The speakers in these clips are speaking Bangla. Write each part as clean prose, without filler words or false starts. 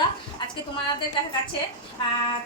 বন্ধুরা, আজকে তোমাদের কাছে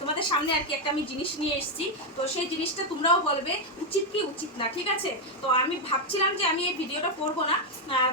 তোমাদের সামনে আর কি একটা আমি জিনিস নিয়ে এসেছি। তো সেই জিনিসটা তোমরাও বলবে উচিত কি উচিত না, ঠিক আছে? তো আমি ভাবছিলাম যে আমি এই ভিডিওটা করব না,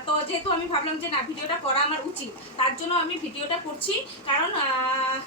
তো যেহেতু আমি ভাবলাম যে না, ভিডিওটা করা আমার উচিত, তার জন্য আমি ভিডিওটা করছি। কারণ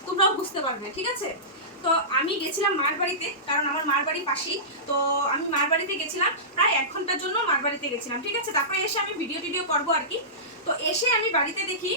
তোমরাও বুঝতে পারবে, ঠিক আছে? তো আমি গেছিলাম মার বাড়িতে, কারণ আমার মার বাড়ি পাশেই। তো আমি মার বাড়িতে গেছিলাম, প্রায় 1 ঘন্টার জন্য মার বাড়িতে গেছিলাম, ঠিক আছে? তারপরে এসে আমি ভিডিও করবো আর কি। তো এসে আমি বাড়িতে দেখি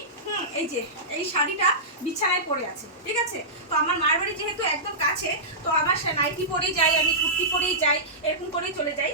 এই যে এই শাড়িটা বিছানায় পড়ে আছে, ঠিক আছে? তো আমার মার বাড়ি যেহেতু একদম কাছে, তো আমার নাইটি পরেই যাই, আমি কুর্তি পরেই যাই, এরকম করেই চলে যাই।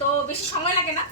তো বেশি সময় লাগে না,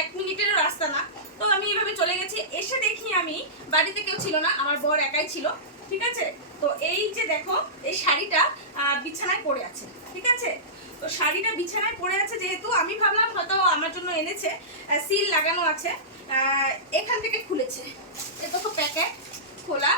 1 মিনিটেরও রাস্তা না। তো আমি এভাবে চলে গেছি। এসে দেখি আমি বাড়িতে কেউ ছিল না, আমার বর একাই ছিল, ঠিক আছে? তো এই যে দেখো, এই শাড়িটা বিছানায় পড়ে আছে, ঠিক আছে? তো শাড়িটা বিছানায় পড়ে আছে, যেহেতু আমি ভাবলাম হয়তো আমার জন্য এনেছে, সিল লাগানো আছে, এখান থেকে খুলেছে। এটা তো প্যাকেট খোলা,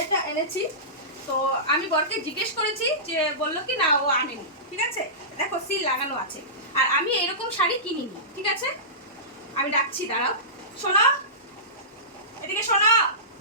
এটা এনেছি। তো আমি বরকে জিজ্ঞেস করেছি, যে বললো কি না ও আনেনি, ঠিক আছে? দেখো সিল লাগানো আছে। আর আমি এরকম শাড়ি কিনিনি, ঠিক আছে? আমি ডাকছি, দাঁড়াও। শোনো, এদিকে শোনো।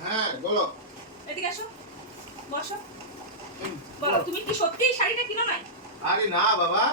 হ্যাঁ বলো। এদিকে আসো, বসো। বলো, তুমি কি সত্যি এই শাড়িটা কিনো নাই? আরে না বাবা,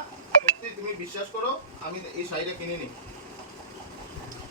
সত্যি তুমি বিশ্বাস করো, আমি এই শাড়িটা কিনিনি।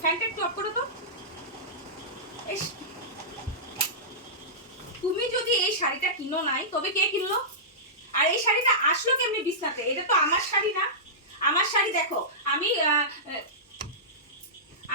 ফ্যানটা একটু অফ করো তো। তুমি যদি এই শাড়িটা কিনো নাই, তবে কে কিনলো? আর এই শাড়িটা আসলো কেমনি বিছনাতে? এটা তো আমার শাড়ি না। আমার শাড়ি দেখো, আমি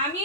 আমি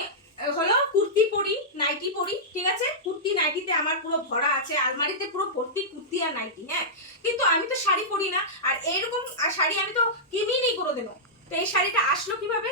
হলো কুর্তি পরি, নাইটি পরি, ঠিক আছে? কুর্তি নাইটিতে আমার পুরো ভরা আছে, আলমারিতে পুরো ভর্তি কুর্তি আর নাইটি, হ্যাঁ। কিন্তু আমি তো শাড়ি পরি না, আর এরকম শাড়ি আমি তো কিনিনি কোনোদিনও। তো এই শাড়িটা আসলো কিভাবে?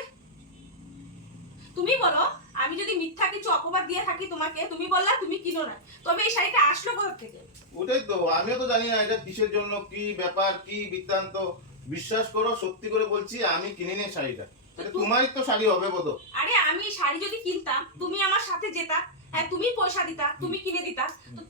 তুমি বলো। আমি যদি মিথ্যা কিছু অপবাদ দিয়ে থাকি তোমাকে, তুমি বললা তুমি কিনো না, তবে এই শাড়িটা আসলো কোথা থেকে? ওটাই তো, আমিও তো জানি না এটা কিসের জন্য, কি ব্যাপার, কি বৃত্তান্ত। বিশ্বাস করো, সত্যি করে বলছি, আমি কিনিনি শাড়িটা। এটা তোমারই তো শাড়ি হবে বোধ। আরে আমি শাড়ি যদি কিনতাম, তুমি আমার সাথে যেতা, হ্যাঁ, তুমি পয়সা দিতা, তুমি কিনে দিতা।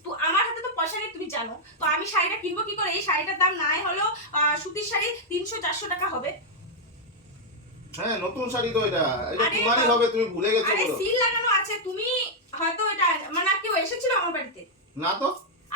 তো আমার হাতে তো পয়সা নেই, তুমি জানো। তো আমি শাড়িটা কিনবো কি করে? এই শাড়িটার দাম নাই হলো সুতির শাড়ি 300-400 টাকা হবে। হ্যাঁ, নতুন শাড়ি তো এটা, এটা আরে তোমারই হবে, তুমি ভুলে গেছো আরে বলো। সিল লাগানো আছে, তুমি হয়তো এটা মানে কেউ এসেছিল আমার বাড়িতে? না তো।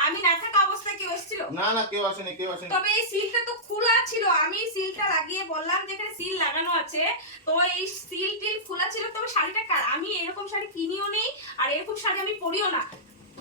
আমি না থাকা অবস্থায় কেউ এসেছিল? না না, কেউ আসেনি, কেউ আসেনি। তবে এই সিলটা তো খোলা ছিল, আমি সিলটা লাগিয়ে বললাম যে এখানে সিল লাগানো আছে। তো এই সিল টিল খোলা ছিল, তবে শাড়িটা কার? আমি এরকম শাড়ি কিনিও নেই, আর এরকম শাড়ি আমি পরিও না।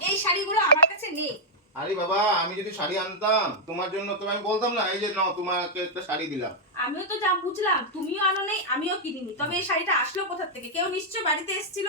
এই শাড়িগুলো আমার কাছে নেই। আরে বাবা, আমি যদি শাড়ি আনতাম তোমার জন্য, তো আমি বলতাম না এই যে নাও তোমাকে একটা শাড়ি দিলাম। আমিও তো যা বুঝলাম, তুমিও আনো নেই, আমিও কিনিনি, তবে এই শাড়িটা আসলো কোথা থেকে? কেউ নিশ্চয় বাড়িতে এসেছিল।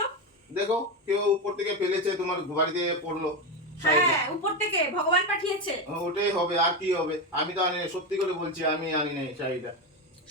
দেখো, কেউ উপর থেকে ফেলেছে, তোমার বাড়িতে পড়লো শাড়িটা। হ্যাঁ, উপর থেকে ভগবান পাঠিয়েছে। ওটাই হবে, আর কি হবে? আমি তো আনি নাই, সত্যি করে বলছি, আমি আনি নাই শাড়িটা।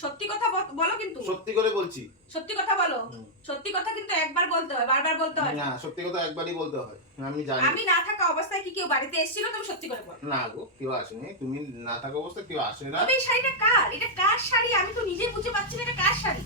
সত্যি কথা বলো কিন্তু। সত্যি করে বলছি। সত্যি কথা বলো। সত্যি কথা কিন্তু একবার বলতে হয়, বারবার বলতে হয় না। না, সত্যি কথা একবারই বলতে হয়। আমি জানি। আমি না থাকা অবস্থায় কি কেউ বাড়িতে এসেছিল? তুমি সত্যি করে বলো। না গো, কেউ আসেনি, তুমি না থাকা অবস্থায় কেউ আসে না। তবে এই শাড়িটা কার? এটা কার শাড়ি? আমি তো নিজে বুঝতে পারছি না এটা কার শাড়ি।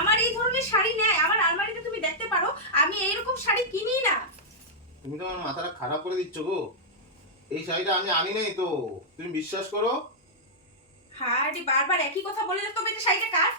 আমার এই ধরনের শাড়ি নেই, আমার আলমারিতে তুমি দেখতে পারো, আমি এইরকম শাড়ি কিনি না। তুমি তো আমার মাথাটা খারাপ করে দিচ্ছ গো। এই শাড়িটা আমি আনি নাই তো, তুমি বিশ্বাস করো। হ্যাঁ, বারবার একই কথা বলে যাচ্ছ। তবে এটা শাড়িটা কার?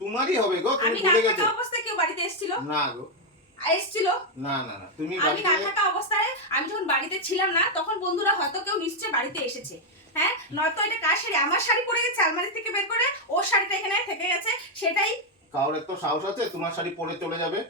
তোমারই হবে গো, তুমি আমি না ভুলে থাকা গেছো। অবস্থায় কেউ বাড়িতে এসেছিল? না গো। এসেছিল। না না না, তুমি আমি না বাড়িতে। থাকা অবস্থায়, আমি যখন বাড়িতে ছিলাম না, তখন বন্ধুরা হয়তো কেউ নিশ্চয় বাড়িতে এসেছে, হ্যাঁ। নয়তো এটা কার শাড়ি? আমার শাড়ি পরে গেছে আলমারি থেকে বের করে, ওর শাড়িটা এখানে থেকে গেছে, সেটাই। কারোর এত সাহস আছে তোমার শাড়ি পরে চলে যাবে?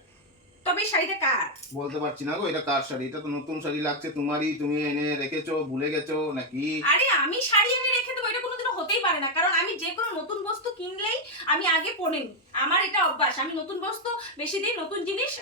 তবে এই শাড়িটা কার? বলতে পারছি না গো, এটা কার শাড়ি? এটা তো নতুন শাড়ি লাগছে তোমারই, তুমি এনে রেখেছো, ভুলে গেছো নাকি? আরে আমি শাড়ি এনে রেখে দেবো, এটা কোনোদিনও হতেই পারে না। কারণ আমি যে কোনো নতুন বস্তু কিনলেই আমি আগে পরে নিই, আমার এটা অভ্যাস। আমি নতুন বস্তু বেশি দিন, নতুন জিনিস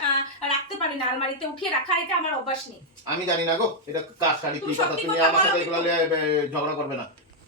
রাখতে পারি না আলমারিতে উঠিয়ে রাখার, এটা আমার অভ্যাস নেই। আমি জানি না গো, এটা কার শাড়ি, কি কথা। তুমি আমার সাথে এগুলো নিয়ে ঝগড়া করবে না।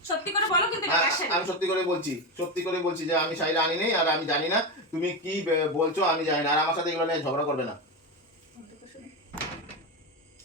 সত্যি করে বলো কিন্তু এটা কার শাড়ি? আমি সত্যি করে বলছি, সত্যি করে বলছি যে আমি শাড়িটা আনি নেই, আর আমি জানি না তুমি কি বলছো, আমি জানি না। আর আমার সাথে এগুলো নিয়ে ঝগড়া করবে না।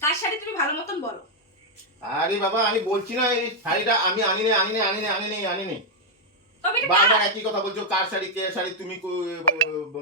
কার শাড়ি তুমি ভালো মতন বলো। আরে বাবা, আমি বলছি না এই শাড়িটা আমি আনি নেই, আনি নেই, আনি নেই, আনি নেই, আনি নেই। তবে এটা বারবার কার? একই কথা বলছো, কার শাড়ি, কে শাড়ি, তুমি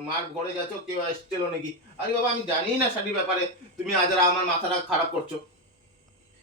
মার ঘরে গেছো, কেউ এসেছিল নাকি? আরে বাবা, আমি জানি না শাড়ির ব্যাপারে, তুমি আজ আর আমার মাথাটা খারাপ করছো।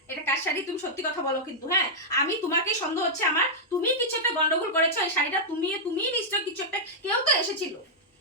এটা কার শাড়ি তুমি সত্যি কথা বলো কিন্তু, হ্যাঁ। আমি তোমাকেই সন্দেহ হচ্ছে আমার, তুমি কিছু একটা গন্ডগোল করেছো। এই শাড়িটা তুমি নিশ্চয় কিছু একটা, কেউ তো এসেছিল।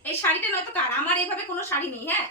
এই শাড়িটা নয়তো কার? আমার এইভাবে কোনো শাড়ি নেই, হ্যাঁ।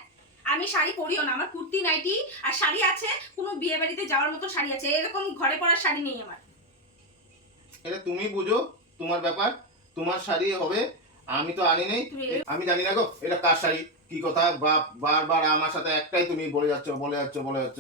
আমি শাড়ি পরিও না, আমার কুর্তি নাইটি আর শাড়ি আছে, কোনো বিয়ে বাড়িতে যাওয়ার মতো শাড়ি আছে, এরকম ঘরে পরার শাড়ি নেই আমার। এটা তুমি বুঝো, তোমার ব্যাপার, তোমার শাড়ি হবে, আমি তো আনি নেই। আমি জানি না গো এটা কার শাড়ি, কি কথা বারবার আমার সাথে একটাই তুমি বলে যাচ্ছ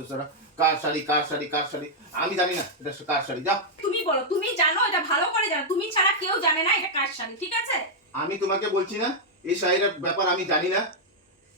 সেটা কার শাড়ি কার শাড়ি কার শাড়ি, আমি জানি না এটা কার শাড়ি। যা তুমি বলো, তুমি জানো, এটা ভালো করে জানো, তুমি ছাড়া কেউ জানে না এটা কার শাড়ি, ঠিক আছে? আমি তোমাকে বলছি না এই শাড়িটার ব্যাপার আমি জানি না,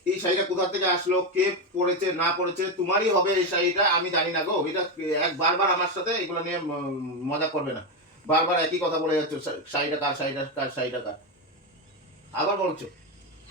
এই শাড়িটা কোথা থেকে আসলো, কে পরেছে না পরেছে, তোমারই হবে এই শাড়িটা, আমি জানি না গো। এটা বারবার আমার সাথে এগুলো নিয়ে মজা করবে না, বারবার একই কথা বলে যাচ্ছ শাড়িটা কার শাড়িটা কার শাড়িটা কার, আবার বলছো।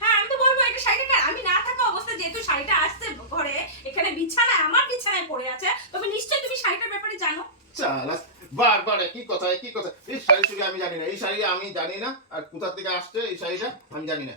হ্যাঁ আমি তো বলবো এটা শাড়িটা কার। আমি না থাকা অবস্থায় যেহেতু শাড়িটা আসছে ঘরে, এখানে বিছানায়, আমার বিছানায় পড়ে আছে, তবে নিশ্চয়ই তুমি শাড়িটার ব্যাপারে জানো। চালাস, বারবার একই কথা একই কথা। এই শাড়ি চুড়ি আমি জানি না, এই শাড়ি আমি জানি না, আর কোথা থেকে আসছে এই শাড়িটা আমি জানি না,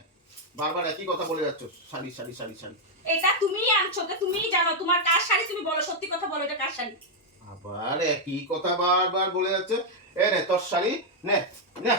বারবার একই কথা বলে যাচ্ছ শাড়ি শাড়ি শাড়ি শাড়ি। এটা তুমিই আনছো, তো তুমিই জানো তোমার কার শাড়ি, তুমি বলো, সত্যি কথা বলো, এটা কার শাড়ি? আবার একই কথা বারবার বলে যাচ্ছে। এ নে তোর শাড়ি, নে নে।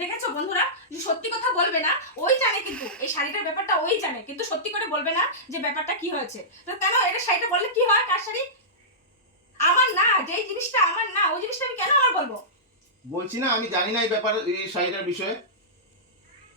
দেখেছো বন্ধুরা, যে সত্যি কথা বলবে না, ওই জানে, কিন্তু এই শাড়িটার ব্যাপারটা ওই জানে, কিন্তু সত্যি করে বলবে না যে ব্যাপারটা কি হয়েছে। তো কেন এটা শাড়িটা বললে কি হয়, কার শাড়ি? আমার না, যেই জিনিসটা আমার না, ওই জিনিসটা আমি কেন আমার বলবো? বলছি না আমি জানি না এই ব্যাপার, এই শাড়িটার বিষয়ে।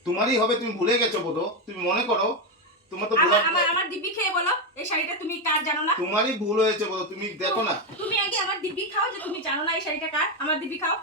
তোমারই হবে, তুমি ভুলে গেছো বোধ, তুমি মনে করো তোমার তো আমার ভোলা, আমার আমার দিব্যি খেয়ে বলো, এই শাড়িটা তুমি কার জানো না? তোমারই ভুল হয়েছে বোধ, তুমি দেখো না। তুমি আগে আমার দিব্যি খাও যে তুমি জানো না এই শাড়িটা কার, আমার দিব্যি খাও।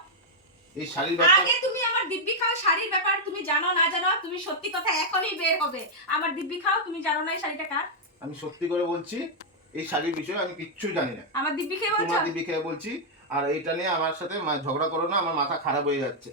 এই শাড়ির ব্যাপার আগে তুমি আমার দিব্যি খাও, শাড়ির ব্যাপার তুমি জানো না জানো, তুমি সত্যি কথা এখনই বের হবে। আমার দিব্যি খাও, তুমি জানো না এই শাড়িটা কার। আমি সত্যি করে বলছি, এই শাড়ির বিষয়ে আমি কিচ্ছু জানি না। আমার দিব্যি খেয়ে বলছো? তোমার দিদি খেয়ে বলছি, আর এইটা নিয়ে আমার সাথে ঝগড়া করো না, আমার মাথা খারাপ হয়ে যাচ্ছে।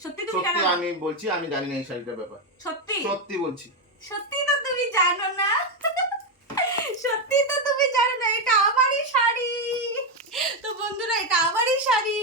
সত্যি তুমি জানো সত্যি না? আমি বলছি আমি জানি না এই শাড়িটার ব্যাপার, সত্যি সত্যি বলছি। সত্যি তো তুমি জানো না, সত্যি তো তুমি জানো না, এটা আমারই শাড়ি। তো বন্ধুরা, এটা আমারই শাড়ি,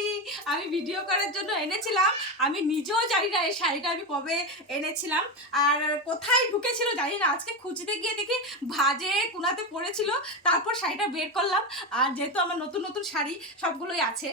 আমি ভিডিও করার জন্য এনেছিলাম, আমি নিজেও জানি না এই শাড়িটা আমি কবে এনেছিলাম আর কোথায় ঢুকেছিল জানি না। আজকে খুঁজতে গিয়ে দেখি ভাজে কোনাতে পড়েছিল, তারপর শাড়িটা বের করলাম। আর যেহেতু আমার নতুন নতুন শাড়ি সবগুলোই আছে,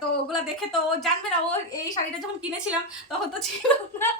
তো ওগুলো দেখে তো ও জানবে না, ও এই শাড়িটা যখন কিনেছিলাম তখন তো ছিল না,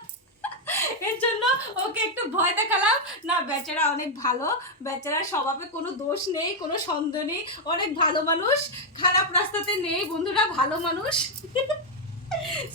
এর জন্য ওকে একটু ভয় দেখালাম। না, বেচারা অনেক ভালো, বেচারার স্বভাবে কোনো দোষ নেই, কোনো সন্দেহ নেই, অনেক ভালো মানুষ, খারাপ রাস্তাতে নেই বন্ধুরা, ভালো মানুষ।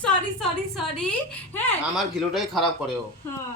Sorry sorry sorry. হ্যাঁ আমার ঘিলুটাই খারাপ করে ও। হ্যাঁ,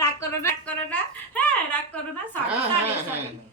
রাগ করো না, রাগ করো না, হ্যাঁ রাগ করো না, সরি হ্যাঁ, সরি হ্যাঁ, সরি। হ্যাঁ।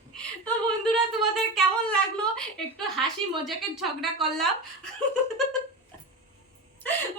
তো বন্ধুরা, তোমাদের কেমন লাগলো? একটু হাসি মজাকের ঝগড়া করলাম,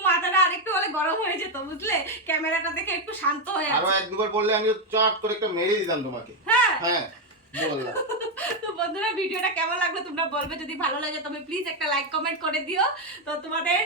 মাথাটা আরেকটু হলে গরম হয়ে যেত বুঝলে, ক্যামেরাটা দেখে একটু শান্ত হয়ে আরো আছে। এক দুবার বললে আমি চট করে একটা মেরে দিতাম তোমাকে। হ্যাঁ হ্যাঁ বললাম। তো বন্ধুরা, ভিডিওটা কেমন লাগলো তোমরা বলবে, যদি ভালো লাগে তবে প্লিজ একটা লাইক কমেন্ট করে দিও। তো তোমাদের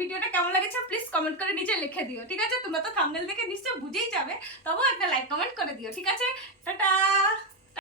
ভিডিওটা কেমন লাগেছে প্লিজ কমেন্ট করে নিচে লিখে দিও, ঠিক আছে? তোমরা তো থাম্বনেল দেখে নিশ্চয়ই বুঝেই যাবে, তবুও একটা লাইক কমেন্ট করে দিও, ঠিক আছে? টাটা।